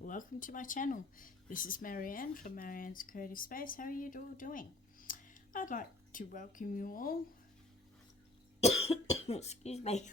welcome to my channel. This is Marianne from Marianne's Creative Space. How are you all doing? I'd like to welcome you all excuse me,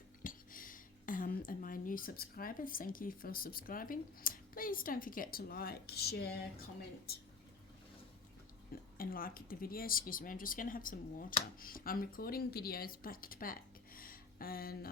and my new subscribers. Thank you for subscribing. Please don't forget to like, share, comment and like the video. Excuse me, I'm just going to have some water. I'm recording videos back to back and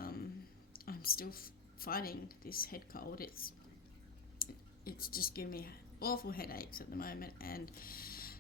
I'm still fighting this head cold. It's just giving me awful headaches at the moment and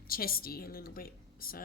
chesty a little bit, so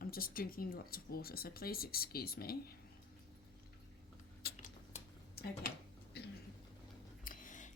I'm just drinking lots of water, so please excuse me. Okay,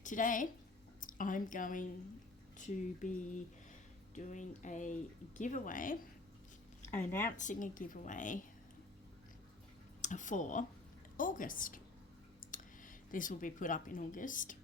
today I'm going to be doing a giveaway, announcing a giveaway for August. This will be put up in August,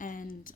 and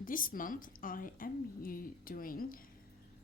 this month I am doing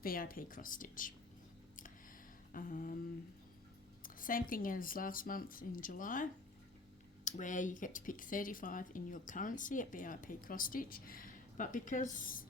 VIP cross stitch. Same thing as last month in July, where you get to pick 35 in your currency at VIP cross stitch, but because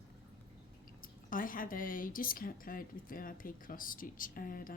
I have a discount code with VIP cross stitch at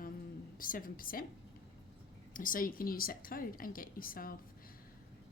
7%, so you can use that code and get yourself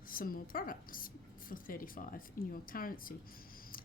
some more products for 35 in your currency.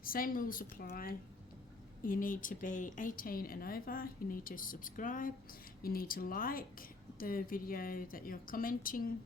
Same rules apply. You need to be 18 and over, you need to subscribe, you need to like the video that you're commenting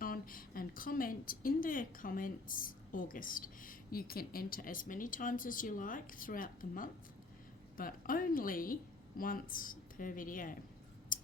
on, and comment in the comments August. You can enter as many times as you like throughout the month, but only once per video.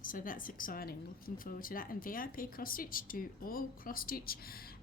So that's exciting, looking forward to that. And VIP cross stitch do all cross stitch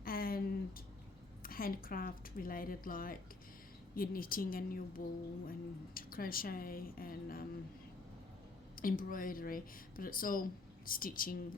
and handcraft related, like your knitting and your wool and crochet and embroidery, but it's all stitching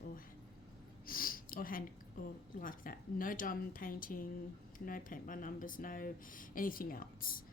or hand or like that. No diamond painting, no paint by numbers, no anything else.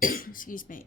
Excuse me,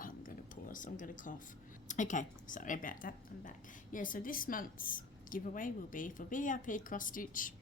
I'm going to pause, I'm going to cough. Okay, sorry about that, I'm back. Yeah, so this month's giveaway will be for VIP cross stitch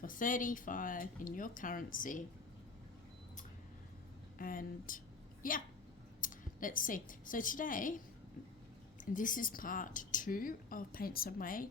for 35 in your currency. And yeah, let's see. So today, this is part 2 of PaintSomeWay.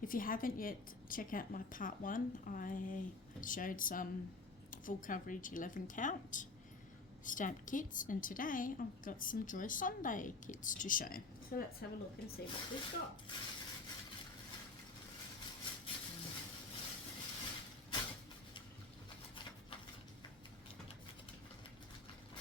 If you haven't yet, check out my part 1. I showed some full coverage 11 count stamped kits, and today I've got some Joy Sunday kits to show. So let's have a look and see what we've got.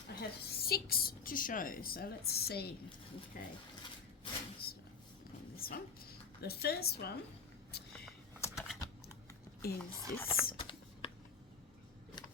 I have 6 to show, so let's see. Okay, so this one. The first one is this.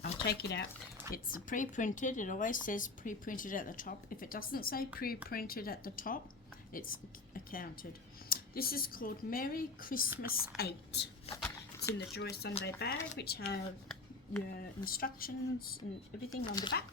I'll take it out. It's pre-printed. It always says pre-printed at the top. If it doesn't say pre-printed at the top, it's accounted. This is called Merry Christmas 8. It's in the Joy Sunday bag, which have your instructions and everything on the back.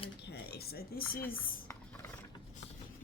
Okay, so this is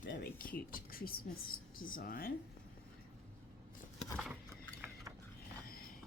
very cute Christmas design.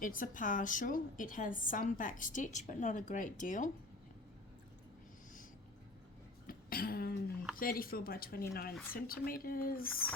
It's a partial. It has some back stitch, but not a great deal. 34 by 29 centimeters.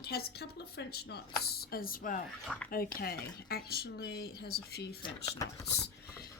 It has a couple of French knots as well. Okay, actually it has a few French knots.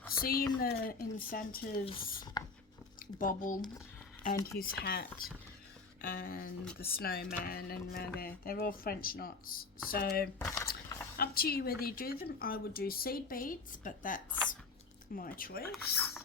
See in Santa's bobble and his hat and the snowman and around there, they're all French knots. So up to you whether you do them. I would do seed beads, but that's my choice.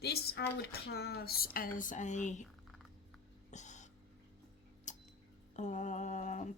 This I would class as a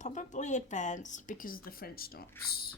probably advanced because of the French knots.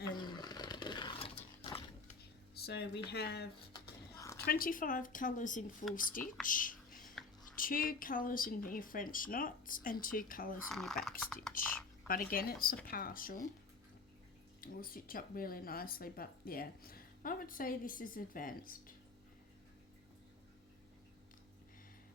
And so we have 25 colours in full stitch, 2 colours in your French knots and 2 colours in your back stitch. But again, it's a partial. It will stitch up really nicely, but yeah, I would say this is advanced.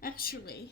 Actually,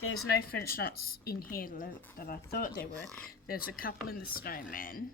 there's no French knots in here that I thought there were. There's a couple in the snowman,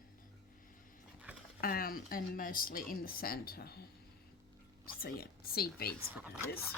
and mostly in the Santa. So yeah, seed beads for those.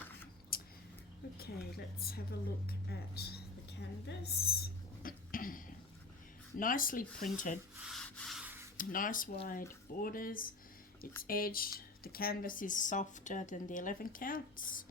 Okay, let's have a look at the canvas. Nicely printed, nice wide borders. It's edged. The canvas is softer than the 11 counts.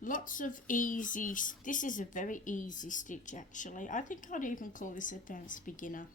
Lots of easy, this is a very easy stitch actually. I think I'd even call this advanced beginner,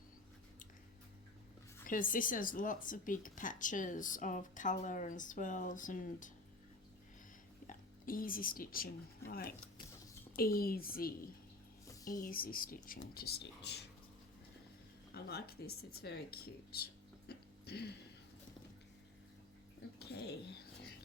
because this has lots of big patches of colour and swirls and yeah, easy stitching, like easy stitching to stitch. I like this, it's very cute. Okay,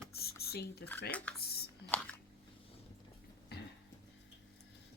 let's see the threads.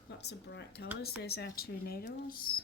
Lots of bright colours. There's our 2 needles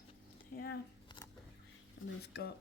there, and we've got,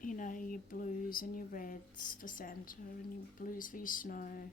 you know, your blues and your reds for Santa, and your blues for your snow,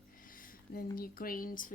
and then your greens for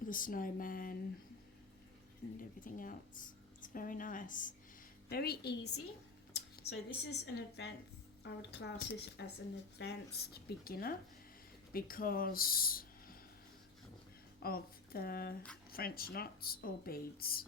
the snowman and everything else. It's very nice, very easy. So this is an advanced, I would class this as an advanced beginner because of the French knots or beads.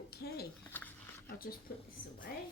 Okay, I'll just put this away.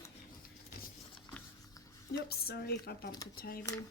Oops, sorry if I bumped the table.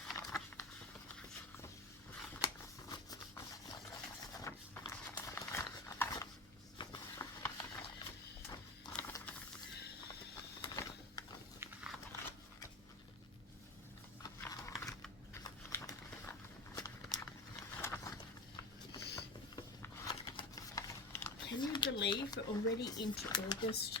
Can you believe we're already into August?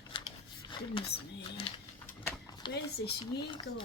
Goodness me. Where's this year gone?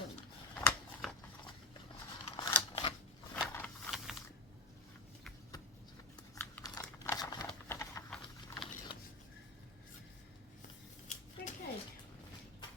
Okay,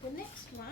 the next one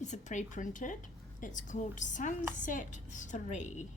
is a pre-printed. It's called Sunset 3.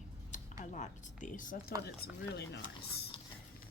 I liked this. I thought it's really nice.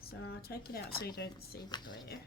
So I'll take it out so you don't see the glare.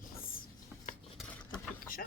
That's the picture.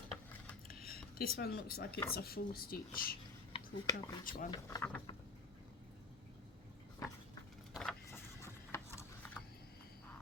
This one looks like it's a full stitch, full coverage one.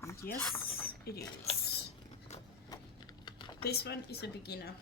And yes, it is. This one is a beginner.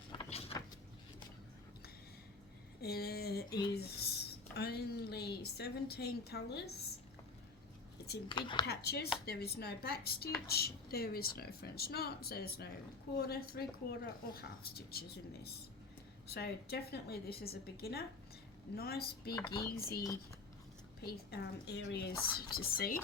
It is only 17 colours. It's in big patches. There is no back stitch. There is no French knots. There's no quarter, 3/4 or half stitches in this. So definitely this is a beginner. Nice big easy piece, areas to see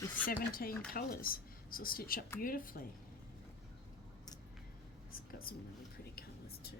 with 17 colours. This will stitch up beautifully. It's got some really pretty colours too.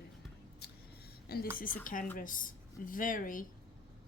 And this is a canvas, very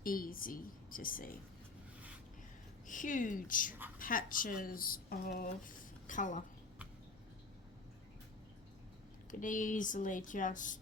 easy to see. Huge patches of colour. Could easily just,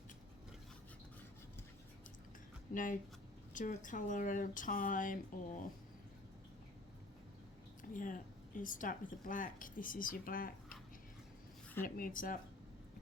you know, do a colour at a time, or yeah, you start with the black. This is your black, and it moves up.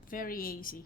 Very easy.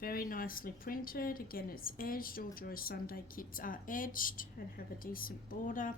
Very nicely printed. Again, it's edged. All Joy Sunday kits are edged and have a decent border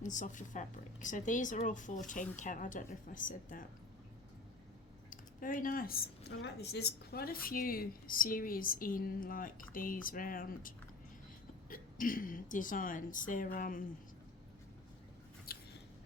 and softer fabric. So these are all 14 count. I don't know if I said that. Very nice. I like this. There's quite a few series in like these round designs. They're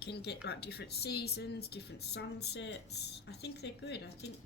can get like different seasons, different sunsets. I think they're good. I think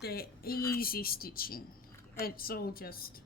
they're easy stitching. It's all just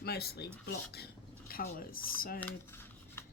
mostly block colours, so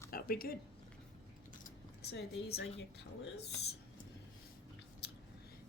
that'll be good. So these are your colours.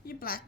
Your black,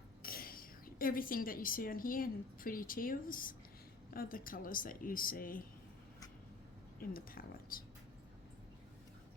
everything that you see on here and pretty teals are the colours that you see in the palette.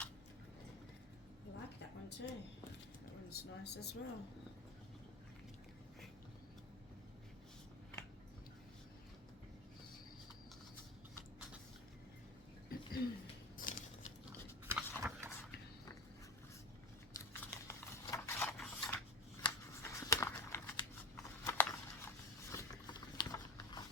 I like that one too. That one's nice as well.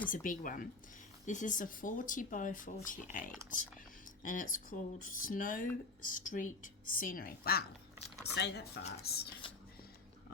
It's a big one. This is a 40 by 48 and it's called Snow Street Scenery. Wow, say that fast.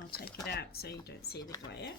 I'll take it out so you don't see the glare.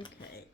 Okay.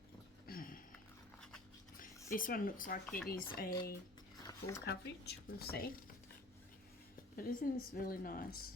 This one looks like it is a full coverage, we'll see. But isn't this really nice?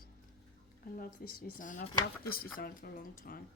I love this design. I've loved this design for a long time.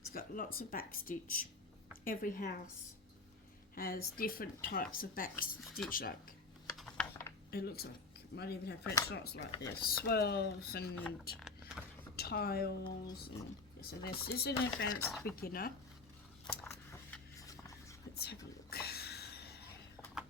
It's got lots of backstitch. Every house has different types of backstitch. Like it looks like it might even have French knots. Like there's swirls and tiles. And so this is an advanced beginner. Let's have a look.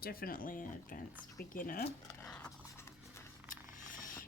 Definitely an advanced beginner.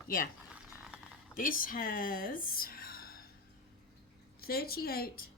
Yeah, this has 38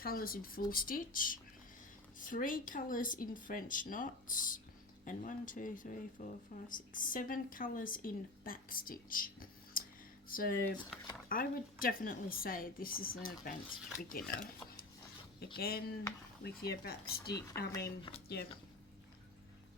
colours in full stitch, 3 colours in French knots, and 7 colours in back stitch. So I would definitely say this is an advanced beginner. Again, with your back stitch, your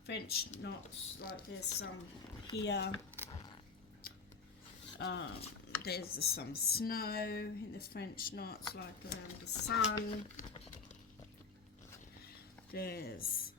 French knots, like there's some here. There's some snow in the French knots, like around the sun. There's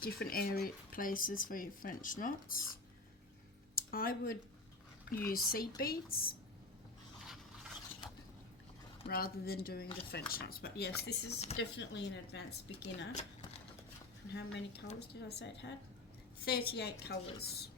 different places for your French knots. I would use seed beads rather than doing the French knots. But yes, this is definitely an advanced beginner. And how many colours did I say it had? 38 colours.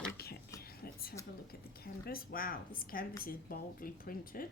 Okay, let's have a look at the canvas. Wow, this canvas is boldly printed.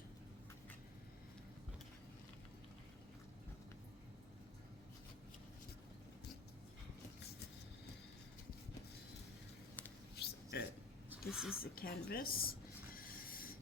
This is the canvas.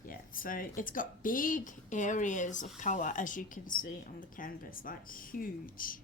Yeah, so it's got big areas of colour, as you can see on the canvas, like huge.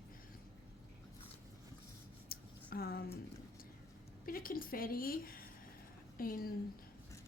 Bit of confetti.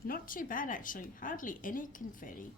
Not too bad actually, hardly any confetti.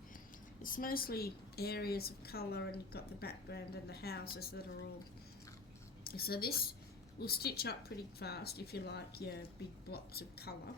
It's mostly areas of colour, and you've got the background and the houses that are all. So this will stitch up pretty fast if you like your big blocks of colour.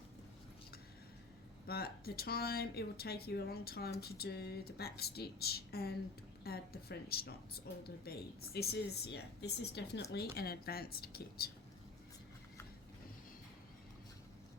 But it will take you a long time to do the back stitch and add the French knots, all the beads. This is definitely an advanced kit.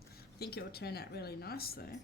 I think it will turn out really nice though.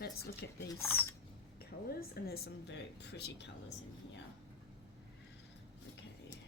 Let's look at these colours, and there's some very pretty colours in here. Okay,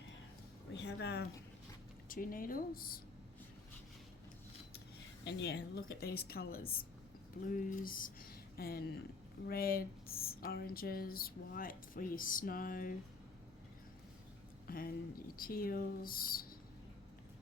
we have our 2 needles, and yeah, look at these colours. Blues and reds, oranges, white for your snow, and your teals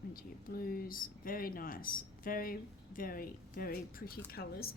into your blues. Very nice, very, very, very pretty colours.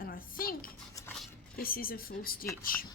And I think this is a full stitch.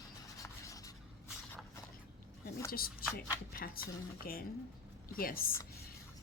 Let me just check the pattern again. Yes,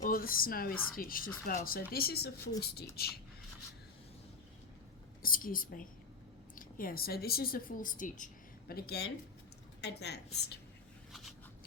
all the snow is stitched as well. So this is a full stitch. Excuse me. Yeah, so this is a full stitch, but again, advanced.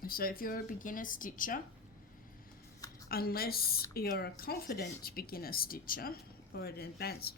So if you're a beginner stitcher, unless you're a confident beginner stitcher or an advanced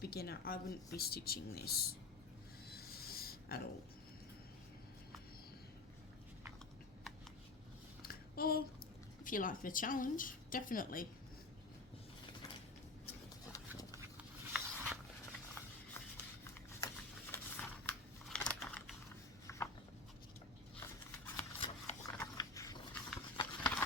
beginner, I wouldn't be stitching this at all. Or if you like the challenge, definitely.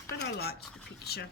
But I liked the picture,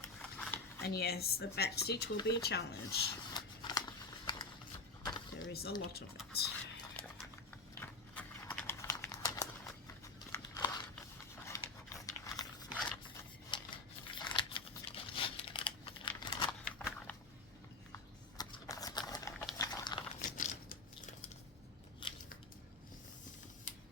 and yes, the back stitch will be a challenge. There is a lot of it.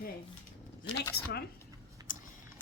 Okay, next one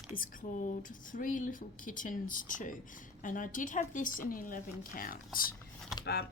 is called Three Little Kittens 2, and I did have this in 11 count, but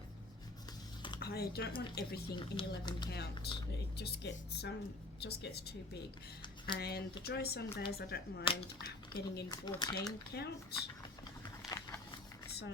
I don't want everything in 11 count. It just gets too big, and the dry Sundays I don't mind getting in 14 count. So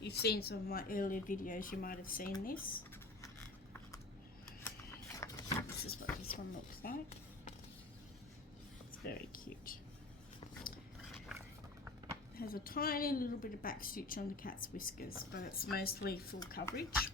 you've seen some of my earlier videos, you might have seen this. This is what this one looks like. It's very cute. It has a tiny little bit of back stitch on the cat's whiskers, but it's mostly full coverage.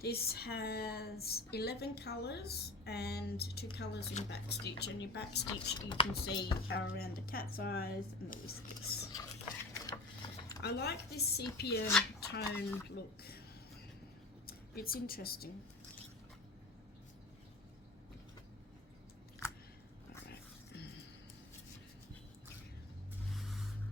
This has 11 colours and 2 colours in back stitch, and your back stitch you can see are around the cat's eyes and the whiskers. I like this sepia tone look. It's interesting. Alright.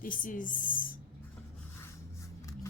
This is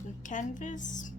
the canvas.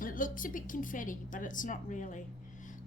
It looks a bit confetti, but it's not really.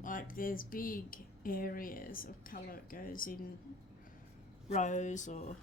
Like, there's big areas of colour. It goes in rows or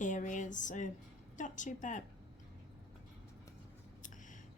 areas, so not too bad.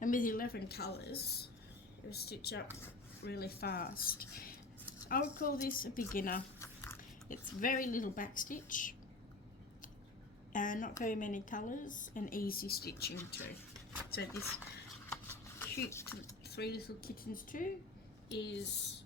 And with 11 colours, it'll stitch up really fast. I would call this a beginner. It's very little back stitch, and not very many colours, and easy stitching too. So this cute Three Little Kittens 2 is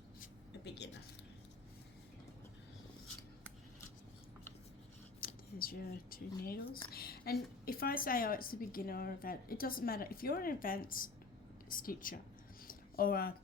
a beginner. There's your 2 needles, and if I say, oh, it's a beginner or advanced, it doesn't matter. If you're an advanced stitcher or a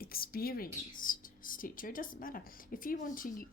experienced stitcher, it doesn't matter. If you want to,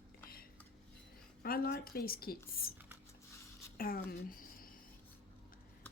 I like these kits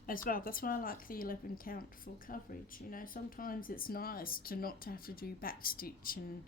as well. That's why I like the 11 count full coverage. You know, sometimes it's nice to not have to do back stitch and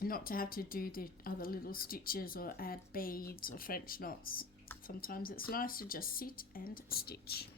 not to have to do the other little stitches or add beads or French knots. Sometimes it's nice to just sit and stitch.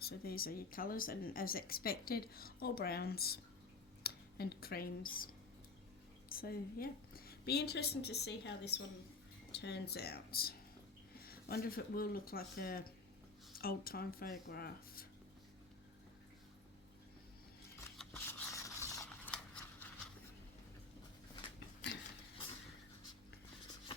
So these are your colours, and as expected, all browns and creams. So yeah, be interesting to see how this one turns out. Wonder if it will look like a old time photograph.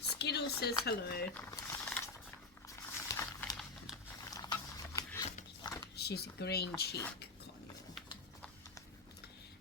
Skittle says hello. She's a green cheek conure.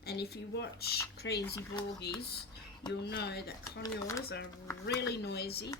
And if you watch Crazy Borgies, you'll know that conures are really noisy,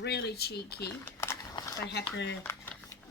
really cheeky. They have the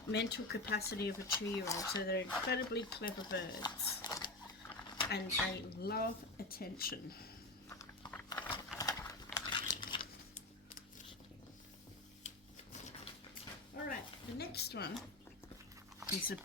mental capacity of a 2-year-old, so they're incredibly clever birds. And they love attention. Alright, the next one It's a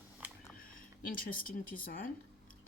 interesting design.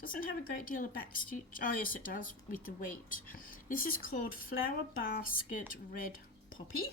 Doesn't have a great deal of backstitch. Oh yes, it does, with the wheat. This is called Flower Basket Red Poppy.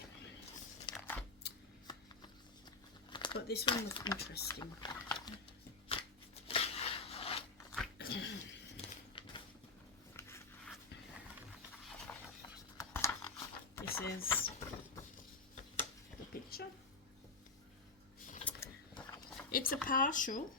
But this one was interesting. This is the picture. It's a partial.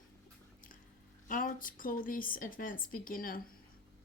I would call this advanced beginner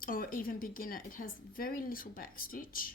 or even beginner. It has very little backstitch.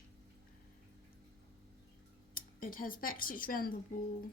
It has backstitch around the wool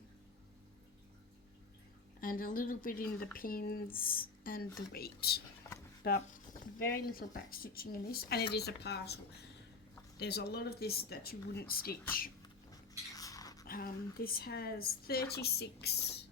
and a little bit in the pins and the wheat, but very little backstitching in this, and it is a partial. There's a lot of this that you wouldn't stitch. This has 36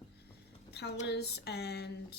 colours and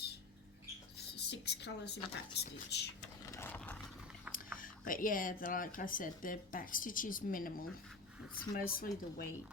6 colours in backstitch. But yeah, like I said, the backstitch is minimal. It's mostly the wheat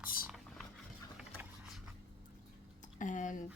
and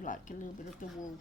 like a little bit of the wool.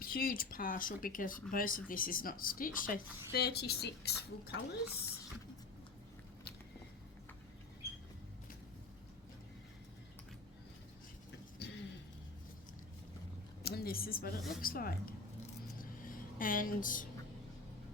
Huge partial because most of this is not stitched, so 36 full colours. And this is what it looks like. And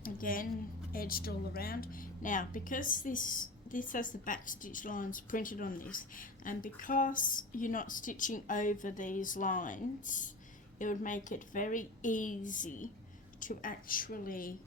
again, edged all around. Now, because this has the backstitch lines printed on this, and because you're not stitching over these lines, it would make it very easy to actually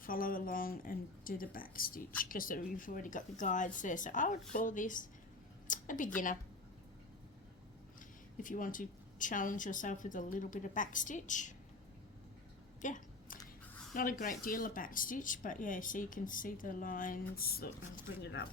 follow along and do the backstitch, because you've already got the guides there. So I would call this a beginner. If you want to challenge yourself with a little bit of backstitch, yeah, not a great deal of backstitch, but yeah, so you can see the lines. Look, I'll bring it up.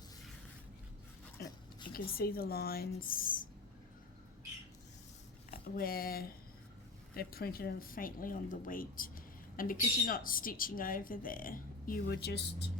You can see the lines where they're printed and faintly on the wheat, and because you're not stitching over there, you would just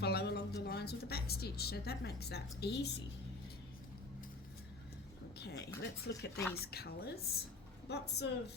follow along the lines with the backstitch, so that makes that easy. Okay, let's look at these colours. Lots of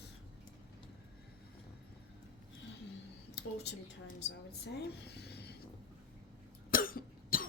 autumn tones, I would say.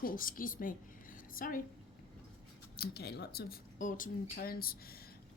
Oh, excuse me. Sorry. Okay, lots of autumn tones.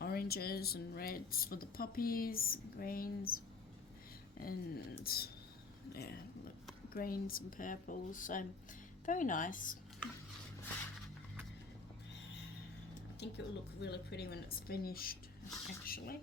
Oranges and reds for the poppies, greens, and yeah, look, greens and purples. So very nice. I think it will look really pretty when it's finished, actually.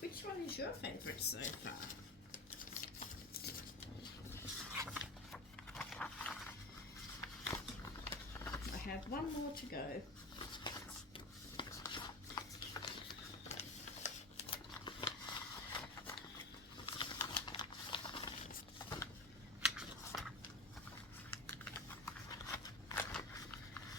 Which one is your favourite so far? I have one more to go.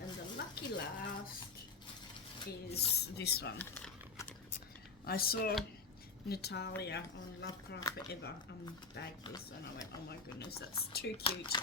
And the lucky last is this one. I saw Natalia on Lovecraft Forever bag this, and I went, oh my goodness, that's too cute.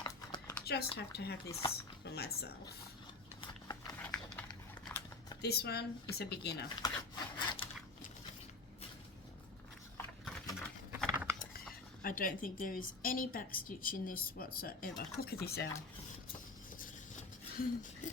Just have to have this for myself. This one is a beginner. I don't think there is any backstitch in this whatsoever. Look at this owl.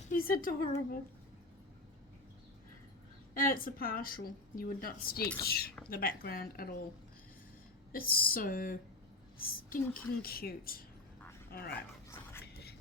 He's adorable. And it's a partial. You would not stitch the background at all. It's so stinking cute. Alright.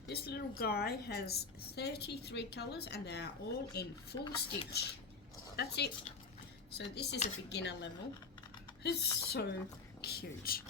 This little guy has 33 colours and they are all in full stitch. That's it. So this is a beginner level. It's so cute.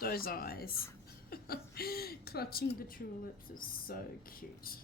Those eyes. Clutching the tulips is so cute.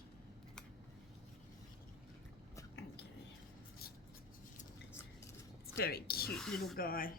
Very cute little guy.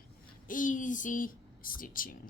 Easy stitching.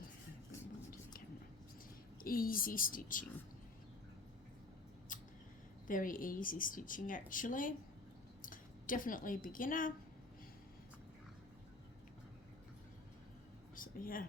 easy stitching. Very easy stitching actually. Definitely beginner. So yeah,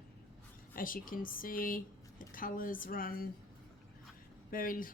as you can see, the colours run very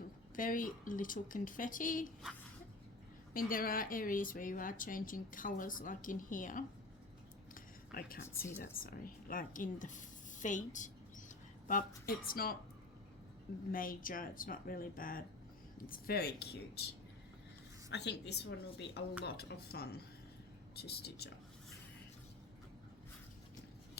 little confetti. I mean, there are areas where you are changing colours, like in here. I can't see that, sorry. Like in the feet, but it's not major, it's not really bad. It's very cute. I think this one will be a lot of fun to stitch up.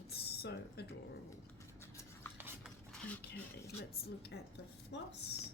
It's so adorable. Okay, let's look at the floss.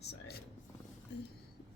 So,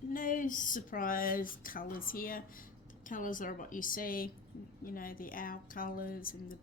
no surprise colours here. The colours are what you see, you know, the owl colours and the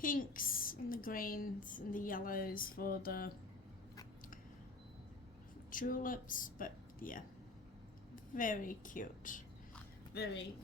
pinks and the greens and the yellows for the tulips, but yeah, very cute. Very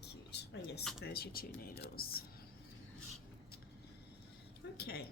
cute. Oh yes, there's your 2 needles. Okay,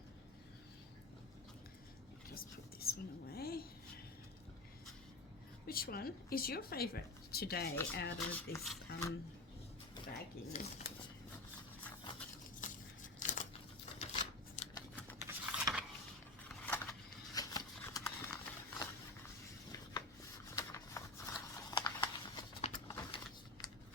just put this one away. Which one is your favourite today out of this bagging?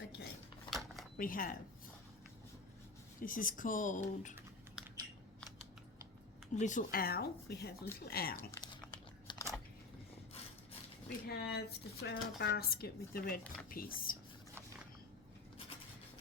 Okay, we have, this is called Little Owl. We have Little Owl. We have the flower basket with the red poppies.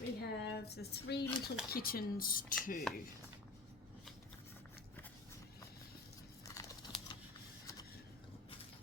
We have the 3 little kittens too.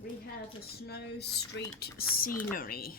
We have a snow street scenery.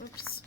Whoops.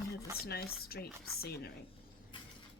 We have the snow street scenery.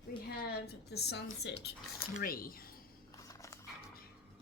We have the sunset 3.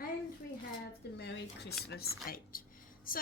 And we have the Merry Christmas 8. So,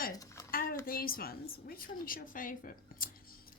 out of these ones, which one is your favourite?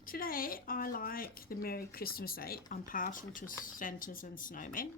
Today, I like the Merry Christmas 8. I'm partial to Santas and snowmen.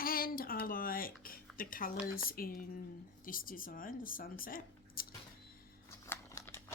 And I like the colours in this design, the sunset.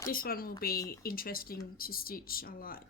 This one will be interesting to stitch, I like,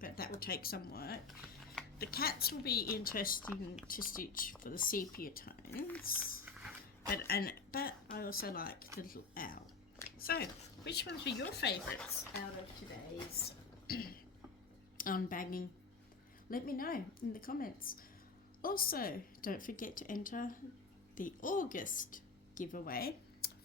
but that will take some work. The cats will be interesting to stitch for the sepia tones, but I also like the little owl. So, which ones were your favourites out of today's unbagging? Let me know in the comments. Also, don't forget to enter the August giveaway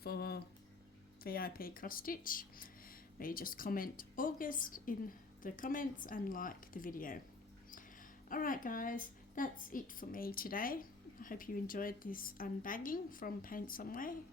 for VIP cross stitch, where you just comment August in the comments and like the video. Alright guys, that's it for me today. I hope you enjoyed this unbagging from PaintSomeWay.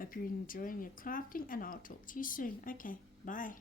Hope you're enjoying your crafting, and I'll talk to you soon. Okay, bye.